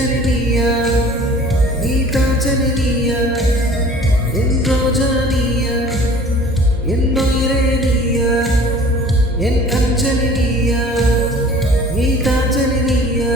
அஞ்சலி நீயா கீதாஞ்சலி நீயா என் ரோஜா நீயா என் உயிரே நீயா என் அஞ்சலி நீயா கீதாஞ்சலி நீயா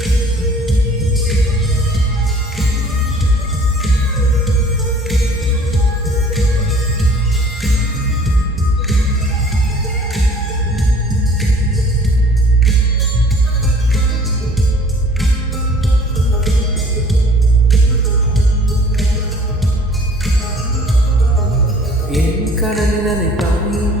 கடலினை பாயும்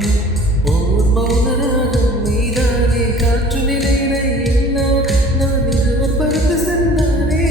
ஓர் மௌனராகம் நீதானே காற்று நிலையினை எல்லாம் நான் இருவர் பறந்து சென்றானே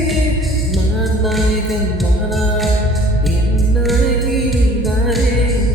நான் நாயகன் நானா என் நாயகி நீதானே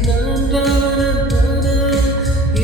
நான் ராவணன் நானா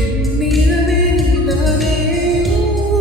என் நீரவே நீதானே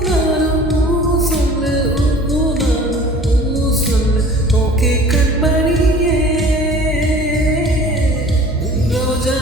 நானும் சொல்லு நானும் சொல்லு ஓகே கண்மணியே ரோஜா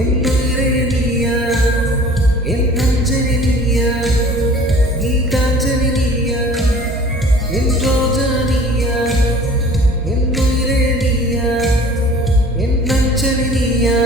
என் உயிரே நீயா என் அஞ்சலி நீயா கீதாஞ்சலி நீயா என் ரோஜா நீயா என் உயிரே நீயா என் அஞ்சலி நீயா